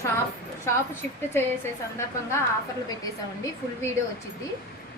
Shop shift చేసే సందర్భంగా ఆఫర్లు పెట్టేసామండి. ఫుల్ వీడియో వచ్చింది.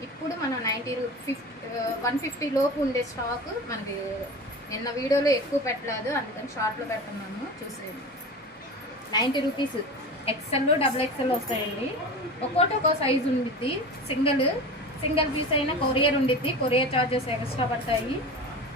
ఇప్పుడు మనం 150 లోపు ఉండే స్టాక్ మనకి నిన్న వీడియోలో ఎక్కువ పెట్టలేదు, అందుకని షార్ట్లో పెడుతున్నాము. చూసేయండి. 90 రూపీస్. ఎక్సెల్, డబుల్ ఎక్సెల్ వస్తాయండి. ఒక్కో సైజు ఉండిద్ది. సింగిల్ పీస్ అయినా కొరియర్ ఉండిద్ది. కొరియర్ ఛార్జెస్ ఎక్స్ట్రా పడతాయి.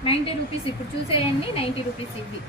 90 రూపీస్. ఇప్పుడు చూసేయండి, 90 రూపీస్ ఇవి.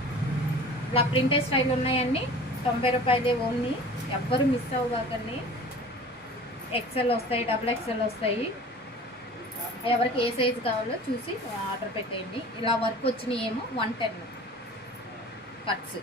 ఇలా ప్రింటెడ్ స్టైల్ ఉన్నాయండి. 90 రూపాయలే ఓన్లీ. ఎవ్వరు మిస్ అవ్వకండి. ఎక్సెల్ వస్తాయి, డబుల్ ఎక్సెల్ వస్తాయి. ఎవరికి ఏ సైజు కావాలో చూసి ఆర్డర్ పెట్టేయండి. ఇలా వర్క్ వచ్చినాయి ఏమో 110 కట్స్.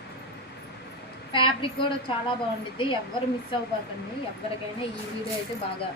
ఫ్యాబ్రిక్ కూడా చాలా బాగుండిద్ది. ఎవ్వరు మిస్ అవ్వకండి. ఎవరికైనా ఈ వీడియో అయితే బాగా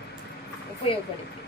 ఉపయోగపడుద్ది.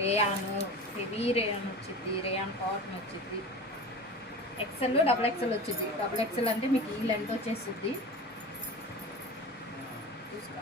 రేయాను, హెవీ రేయాన్ వచ్చింది, రేయాన్ కాటన్ వచ్చింది. ఎక్సెల్, డబుల్ ఎక్సెల్ వచ్చింది. డబుల్ ఎక్సెల్ అంటే మీకు ఈ లెంత్ వచ్చేస్తుంది.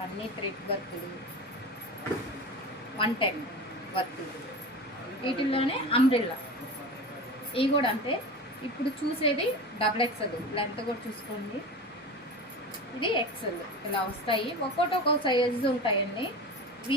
అన్నీ థ్రెడ్ వర్కులు, 110 వర్కులు. వీటిల్లోనే అంబ్రెల్లా. ఇవి కూడా అంతే. ఇప్పుడు చూసేది డబుల్ ఎక్సెల్. లెంత్ కూడా చూసుకోండి. ఇది ఎక్సెల్. ఇలా వస్తాయి. ఒక్కో సైజు ఉంటాయండి.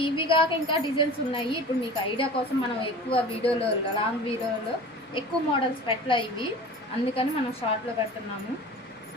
ఇవి కాక ఇంకా డిజైన్స్ ఉన్నాయి. ఇప్పుడు మీకు ఐడియా కోసం మనం ఎక్కువ వీడియోలో, లాంగ్ వీడియోలో ఎక్కువ మోడల్స్ పెట్టలే ఇవి, అందుకని మనం షార్ట్లో పెడుతున్నాము.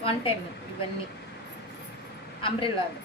110 ఇవన్నీ అంబ్రెల్లాలు.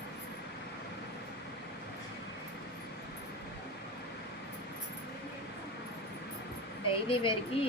డైలీ వేర్కి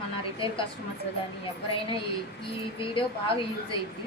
మన రిటైల్ కస్టమర్స్ కానీ ఎవరైనా ఈ వీడియో బాగా యూజ్ అయ్యింది.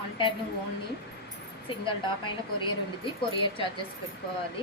110 ఓన్లీ. సింగిల్ టాప్ అయినా కొరియర్ ఉండేది. కొరియర్ ఛార్జెస్ పెట్టుకోవాలి.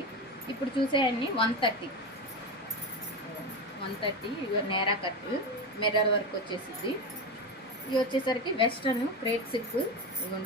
ఇప్పుడు చూసేయండి 130 ఇవి నేరా కట్, మిర్రర్ వర్క్ వచ్చేసింది. ఇవి వచ్చేసరికి western crepe silk,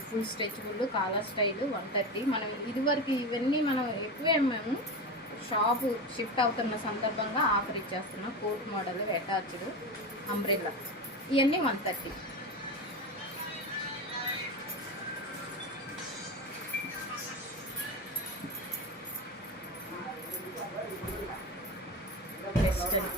full stretchable, caller style. 130. మనం ఇదివరకు ఇవన్నీ మనం ఎక్కువే మేము షాపు షిఫ్ట్ అవుతున్న సందర్భంగా ఆఫర్ ఇచ్చేస్తున్నాం. Coat model, attached, umbrella. ఇవన్నీ 130. వెస్టర్న్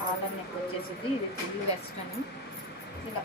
కాలర్ నెక్ వచ్చేసింది. ఇది ఫుల్ వెస్టర్న్. ఇలా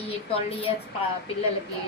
ఈ 12 ఇయర్స్ పిల్లలకి,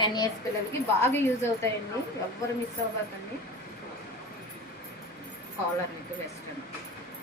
10 ఇయర్స్ పిల్లలకి బాగా యూజ్ అవుతాయండి. ఎవ్వరు మిస్ అవ్వకండి. Collar neck western.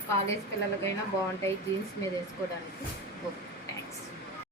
కాలేజ్ పిల్లలకైనా బాగుంటాయి జీన్స్ మీద వేసుకోవడానికి.